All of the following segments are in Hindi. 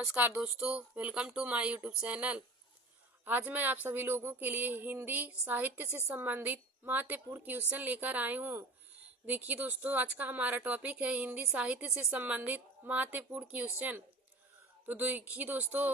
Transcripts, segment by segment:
नमस्कार दोस्तों, welcome to my YouTube channel. आज मैं आप सभी लोगों के लिए हिंदी साहित्य से संबंधित महत्वपूर्ण क्वेश्चन लेकर आई हूँ। देखिए दोस्तों, आज का हमारा टॉपिक है हिंदी साहित्य से संबंधित महत्वपूर्ण क्वेश्चन। तो देखिए दोस्तों,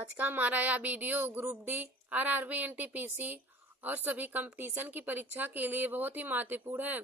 आज का हमारा यह video group D, RRB, NTPC और सभी कंपटीशन की परीक्षा के लिए बहुत ही महत्वपूर्ण है।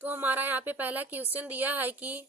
तो हमारा यहाँ पे पहला क्वेश्चन दिया है कि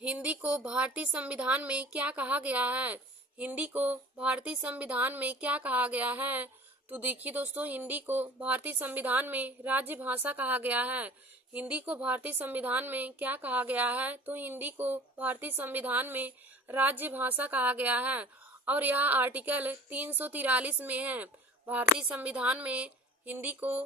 हिंदी को भारतीय संविधान में क्या कहा गया है। हिंदी को भारतीय संविधान में क्या कहा गया है। तो देखिए दोस्तों, हिंदी को भारतीय संविधान में राज्य भाषा कहा गया है। हिंदी को भारतीय संविधान में क्या कहा गया है। तो हिंदी को भारतीय संविधान में राज्य भाषा कहा गया है और यह आर्टिकल 343 में है। भारतीय संविधान में हिंदी को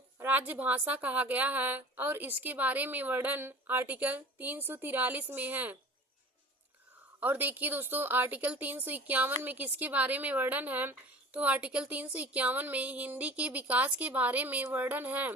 राज्य भाषा कहा गया है और इसके बारे में वर्णन आर्टिकल 343 में है। और देखिए दोस्तों, आर्टिकल 351 में किसके बारे में वर्णन है। तो आर्टिकल 351 में हिंदी के विकास के बारे में वर्णन है।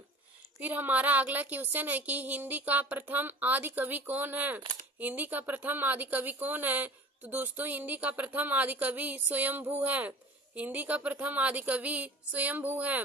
फिर हमारा अगला क्वेश्चन है कि हिंदी का प्रथम आदि कवि कौन है। हिंदी का प्रथम आदि कवि कौन है। तो दोस्तों, हिंदी का प्रथम आदि कवि स्वयंभू है। हिंदी का प्रथम आदि कवि स्वयंभू है।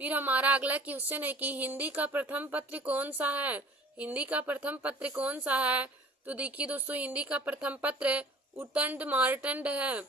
फिर हमारा अगला क्वेश्चन है कि हिंदी का प्रथम पत्र कौन सा है। हिंदी का प्रथम पत्र कौन सा है। तो देखिए दोस्तों, हिंदी का प्रथम पत्र उत्तंड मार्तंड है।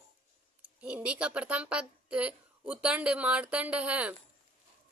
हिंदी का प्रथम पत्र उत्तंड मार्तंड है।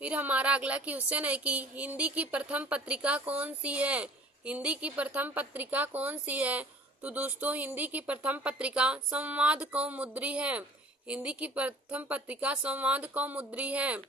फिर हमारा अगला क्वेश्चन है कि हिंदी की प्रथम पत्रिका कौन सी है। हिंदी की प्रथम पत्रिका कौन सी है। तो दोस्तों, हिंदी की प्रथम पत्रिका संवाद कौमुदी है। हिंदी की प्रथम पत्रिका संवाद कौमुदी है।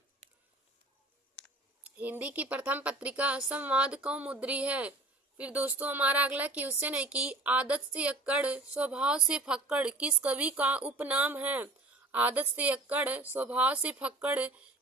हिंदी की प्रथम पत्रिका संवाद कौमुदी है। फिर दोस्तों, हमारा अगला क्वेश्चन है कि आदत से अक्कड़ स्वभाव से फक्कड़ किस कवि का उपनाम है। आदत से अक्कड़ स्वभाव से फक्कड़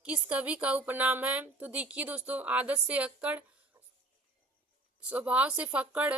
किस कवि का उपनाम है। तो देखिए दोस्तों, आदत से अक्कड़ स्वभाव से फक्कड़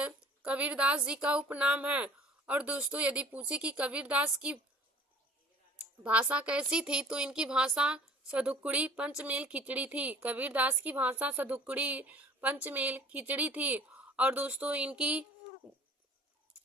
कबीरदास जी का उपनाम है। और दोस्तों, यदि पूछे कि कबीरदास की भाषा कैसी थी, तो इनकी भाषा सधुकड़ी पंचमेल खिचड़ी थी। कबीरदास की भाषा सधुकड़ी पंचमेल खिचड़ी थी। और दोस्तों, इनकी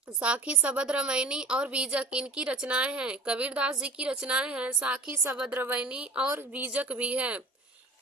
साखी शबद रामायणी और बीजक इनकी रचनाएं हैं। कबीरदास जी की रचनाएं हैं साखी शबद रामायणी और बीजक भी है।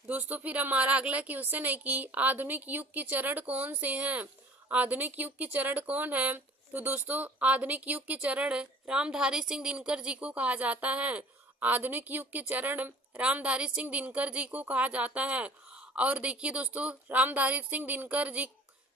दोस्तों, फिर हमारा अगला क्वेश्चन है कि आधुनिक युग के चरण कौन से हैं। आधुनिक युग के चरण कौन है। तो दोस्तों, आधुनिक युग के चरण रामधारी सिंह दिनकर जी को कहा जाता है। आधुनिक युग के चरण रामधारी सिंह दिनकर जी को कहा जाता है। और देखिए दोस्तों, रामधारी सिंह दिनकर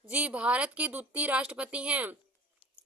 जी भारत के द्वितीय राष्ट्रपति हैं।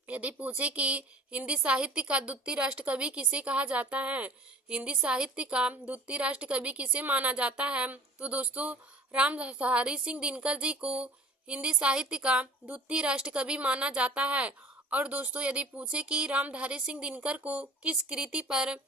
यदि पूछे कि हिंदी साहित्य का द्वितीय राष्ट्र कवि किसे कहा जाता है। हिंदी साहित्य का द्वितीय राष्ट्र कवि किसे माना जाता है। तो दोस्तों, रामधारी सिंह दिनकर जी को हिंदी साहित्य का द्वितीय राष्ट्र कवि माना जाता है। और दोस्तों, यदि पूछे कि रामधारी सिंह दिनकर को किस कृति पर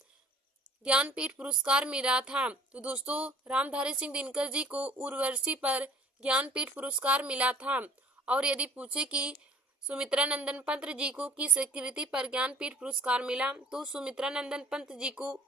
ज्ञानपीठ पुरस्कार मिला था। तो दोस्तों, रामधारी सिंह दिनकर जी को उर्वशी पर ज्ञानपीठ पुरस्कार मिला था। और यदि पूछे कि सुमित्रा नंदन पंत जी को किस कृति पर ज्ञानपीठ पुरस्कार मिला। तो सुमित्रा नंदन पंत जी को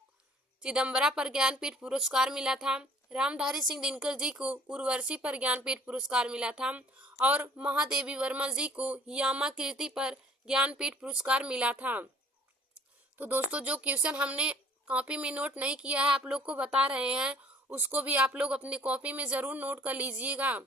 चिदम्बरा पर ज्ञानपीठ पुरस्कार मिला था। रामधारी सिंह दिनकर जी को उर्वशी पर ज्ञानपीठ पुरस्कार मिला था और महादेवी वर्मा जी को यामा कृति पर ज्ञानपीठ पुरस्कार मिला था। तो दोस्तों, जो क्वेश्चन हमने कॉपी में नोट नहीं किया है, आप लोग को बता रहे हैं, उसको भी आप लोग अपनी कॉपी में जरूर नोट कर लीजिएगा।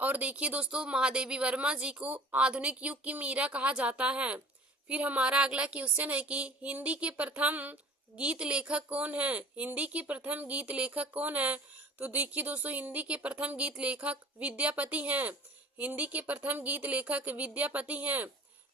और देखिए दोस्तों, महादेवी वर्मा जी को आधुनिक युग की मीरा कहा जाता है। फिर हमारा अगला क्वेश्चन है कि हिंदी के प्रथम गीत लेखक कौन है। हिंदी के प्रथम गीत लेखक कौन है। तो देखिए दोस्तों, हिंदी के प्रथम गीत लेखक विद्यापति हैं। हिंदी के प्रथम गीत लेखक विद्यापति हैं।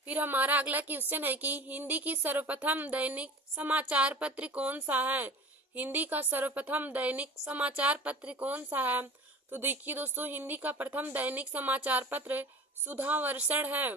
फिर हमारा अगला क्वेश्चन है कि हिंदी की सर्वप्रथम दैनिक समाचार पत्र कौन सा है। हिंदी का सर्वप्रथम दैनिक समाचार पत्र कौन सा है। तो देखिए दोस्तों, हिंदी का प्रथम दैनिक समाचार पत्र सुधा वर्षण है।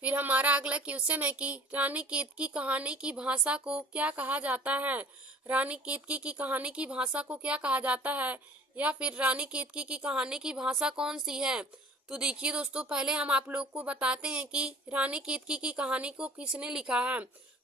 फिर हमारा अगला क्वेश्चन है कि रानी केतकी कहानी की भाषा को क्या कहा जाता है। रानी केतकी की कहानी की भाषा को क्या कहा जाता है, या फिर रानी केतकी की कहानी की भाषा कौन सी है। तो देखिए दोस्तों, पहले हम आप लोग को बताते हैं कि रानी केतकी की कहानी को किसने लिखा है।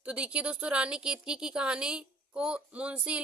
तो देखिए दोस्तों, रानी केतकी की कहानी को मुंशी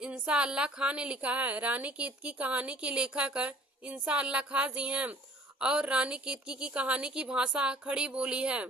इंसा अल्लाह खां ने लिखा है। रानी केतकी कहानी के लेखक इंसा अल्लाह खां जी हैं और रानी केतकी की कहानी की भाषा खड़ी बोली है।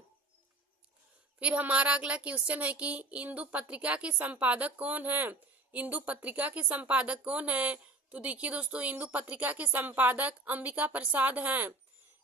फिर हमारा अगला क्वेश्चन है कि इंदु पत्रिका के संपादक कौन है। इंदु पत्रिका के संपादक कौन है? तो देखिए दोस्तों, इंदु पत्रिका के संपादक अंबिका प्रसाद हैं।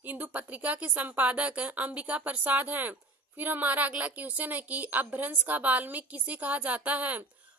इंदु पत्रिका के संपादक अंबिका प्रसाद हैं। फिर हमारा अगला क्वेश्चन है कि अपभ्रंश का वाल्मीकि किसे कहा जाता है।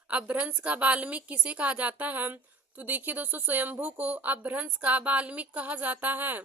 अपभ्रंश का वाल्मीकि किसे कहा जाता है? तो देखिए दोस्तों, स्वयंभू को अपभ्रंश का वाल्मीकि कहा जाता है।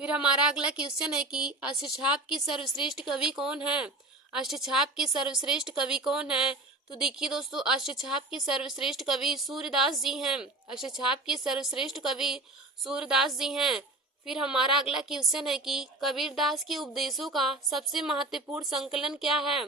फिर हमारा अगला क्वेश्चन है कि अष्टछाप की सर्वश्रेष्ठ कवि कौन है। अष्टछाप की सर्वश्रेष्ठ कवि कौन है? तो देखिए दोस्तों, अष्टछाप की सर्वश्रेष्ठ कवि सूर्यदास जी हैं। अष्टछाप की सर्वश्रेष्ठ कवि सूर्यदास जी हैं। फिर हमारा अगला क्वेश्चन है कि कबीरदास के उपदेशों का सबसे महत्वपूर्ण संकलन क्या है।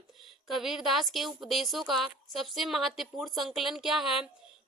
कबीरदास के उपदेशों का सबसे महत्वपूर्ण संकलन क्या है?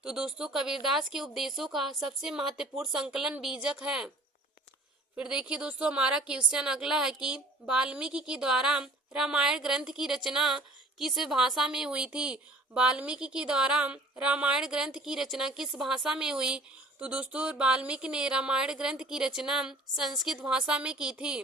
तो दोस्तों, कबीरदास के उपदेशों का सबसे महत्वपूर्ण संकलन बीजक है। फिर देखिए दोस्तों, हमारा क्वेश्चन अगला है कि वाल्मीकि के द्वारा रामायण ग्रंथ की रचना किस भाषा में हुई थी। वाल्मीकि के द्वारा रामायण ग्रंथ की रचना किस भाषा में हुई? तो दोस्तों, वाल्मीकि ने रामायण ग्रंथ की रचना संस्कृत भाषा में की थी।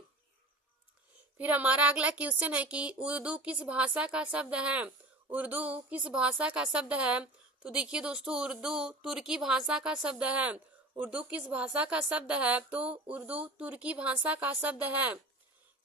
फिर हमारा अगला क्वेश्चन है कि उर्दू किस भाषा का शब्द है। उर्दू किस भाषा का शब्द है? तो देखिए दोस्तों, उर्दू तुर्की भाषा का शब्द है। उर्दू किस भाषा का शब्द है? तो उर्दू तुर्की भाषा का शब्द है।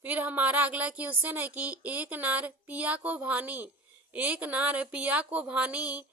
फिर हमारा अगला क्वेश्चन है कि एक नार पिया को भानी, एक नार पिया को भानी,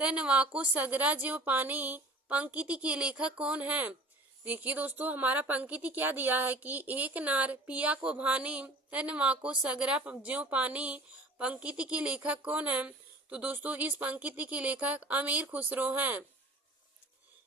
तनवा को सगरा ज्यों पानी, पंक्ति के लेखक कौन है। देखिए दोस्तों, हमारा पंक्ति क्या दिया है कि एक नार पिया को भानी, तनवा को सगरा ज्यों पानी, पंक्ति के लेखक कौन है। तो दोस्तों, इस पंक्ति के लेखक अमीर खुसरो हैं।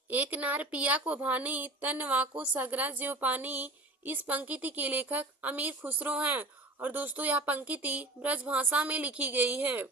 एक नार पिया को भानी, तनवा को सगरा ज्यों पानी, इस पंक्ति के लेखक अमीर खुसरो हैं। और दोस्तों, यह पंक्ति ब्रज भाषा में लिखी गई है।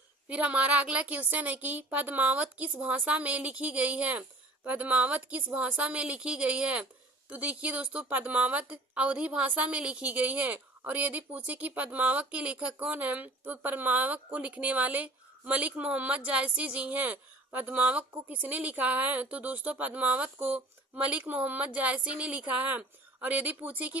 फिर हमारा अगला क्वेश्चन है कि पद्मावत किस भाषा में लिखी गई है। पद्मावत किस भाषा में लिखी गई है? तो देखिए दोस्तों, पद्मावत अवधी भाषा में लिखी गई है। और यदि पूछे कि पद्मावत के लेखक कौन है, तो पद्मावत को लिखने वाले मलिक मोहम्मद जायसी जी हैं। पद्मावत को किसने लिखा है? तो दोस्तों, पद्मावत को मलिक मोहम्मद जायसी ने लिखा है। और यदि पूछे कि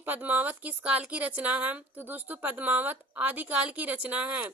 पद्मावत किस काल की रचना है, तो दोस्तों, पद्मावत आदिकाल की रचना है।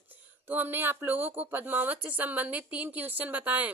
तो हमने आप लोगों को पद्मावत से संबंधित 3 क्वेश्चन बताए।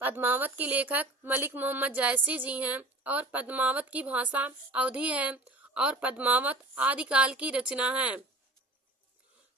पद्मावत के लेखक मलिक मोहम्मद जायसी जी हैं, और पद्मावत की भाषा अवधी है, और पद्मावत आदिकाल की रचना है।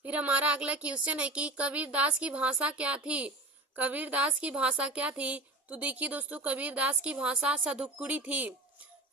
फिर हमारा अगला क्वेश्चन है कि कबीरदास की भाषा क्या थी। कबीरदास की भाषा क्या थी? तो देखिए दोस्तों, कबीरदास की भाषा सदुक्कुड़ी थी।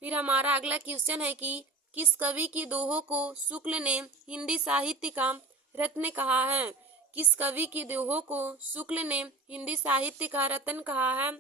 फिर हमारा अगला क्वेश्चन है कि किस कवि की दोहों को शुक्ल ने हिंदी साहित्य का रत्न कहा है। किस कवि की दोहों को शुक्ल ने हिंदी साहित्य का रत्न कहा है?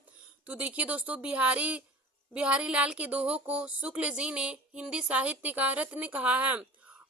तो देखिए दोस्तों, बिहारी लाल के दोहों को शुक्ल जी ने हिंदी साहित्य का रत्न कहा है।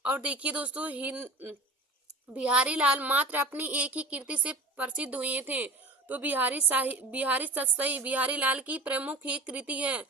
और देखिए दोस्तों, बिहारी लाल मात्र अपनी एक ही कृति से प्रसिद्ध हुए थे। तो बिहारी सतसई बिहारी लाल की प्रमुख एक कृति है।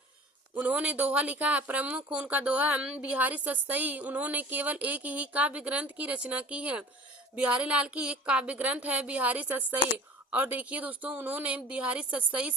उन्होंने दोहा लिखा है, प्रमुख उनका दोहा बिहारी सतसई। उन्होंने केवल एक ही काव्य ग्रंथ की रचना की है। बिहारी लाल की एक काव्य ग्रंथ है बिहारी सतसई। और देखिए दोस्तों, उन्होंने बिहारी सतसई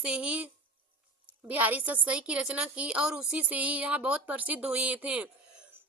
की रचना की, और उसी से ही यह बहुत प्रसिद्ध हुए थे।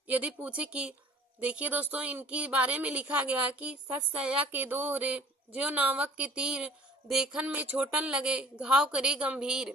यदि पूछे कि देखिए दोस्तों, इनके बारे में लिखा गया कि सतसैया के दोहरे ज्यों नावक के तीर, देखन में छोटन लगे घाव करे गंभीर।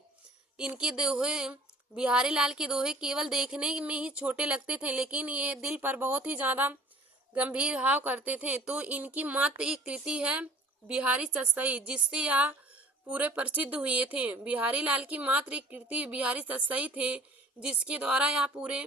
इनके दोहे, बिहारी लाल के दोहे केवल देखने में ही छोटे लगते थे, लेकिन ये दिल पर बहुत ही ज्यादा गंभीर घाव करते थे। तो इनकी मात्र एक कृति है बिहारी सतसई, जिससे यह पूरे प्रसिद्ध हुए थे। बिहारी लाल की मात्र एक कृति बिहारी सतसई थे, जिसके द्वारा यह पूरे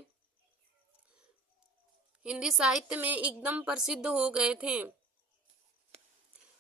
हिंदी साहित्य में एकदम प्रसिद्ध हो गए थे।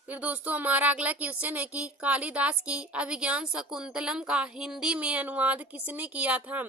फिर दोस्तों, हमारा अगला क्वेश्चन है कि कालिदास की अभिज्ञान शाकुंतलम का हिंदी में अनुवाद किसने किया था।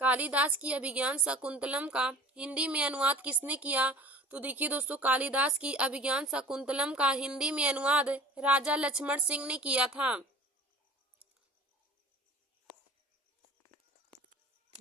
कालिदास की अभिज्ञान शाकुंतलम का हिंदी में अनुवाद किसने किया? तो देखिए दोस्तों, कालिदास की अभिज्ञान शाकुंतलम का हिंदी में अनुवाद राजा लक्ष्मण सिंह ने किया था।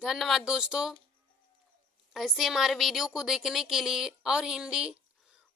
धन्यवाद दोस्तों। ऐसे हमारे वीडियो को देखने के लिए और हिंदी,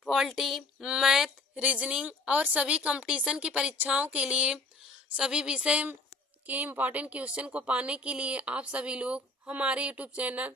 पॉलिटी, मैथ, रीजनिंग और सभी कंपटीशन की परीक्षाओं के लिए, सभी विषय के इम्पोर्टेंट क्वेश्चन को पाने के लिए आप सभी लोग हमारे YouTube channel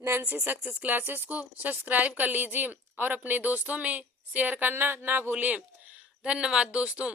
Nancy success classes को सब्सक्राइब कर लीजिए। और अपने दोस्तों में शेयर करना ना भूलें। धन्यवाद दोस्तों।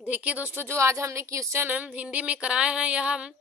देखिए दोस्तों, जो आज हमने क्वेश्चन हिंदी में कराए हैं, यह हम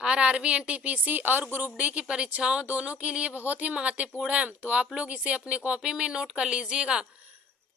आरआरबी, एनटीपीसी और ग्रुप डी की परीक्षाओं दोनों के लिए बहुत ही महत्वपूर्ण है, तो आप लोग इसे अपने कॉपी में नोट कर लीजिएगा।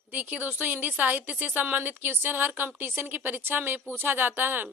देखिए दोस्तों, हिंदी साहित्य से संबंधित क्वेश्चन हर कंपटीशन की परीक्षा में पूछा जाता है।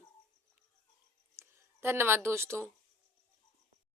धन्यवाद दोस्तों।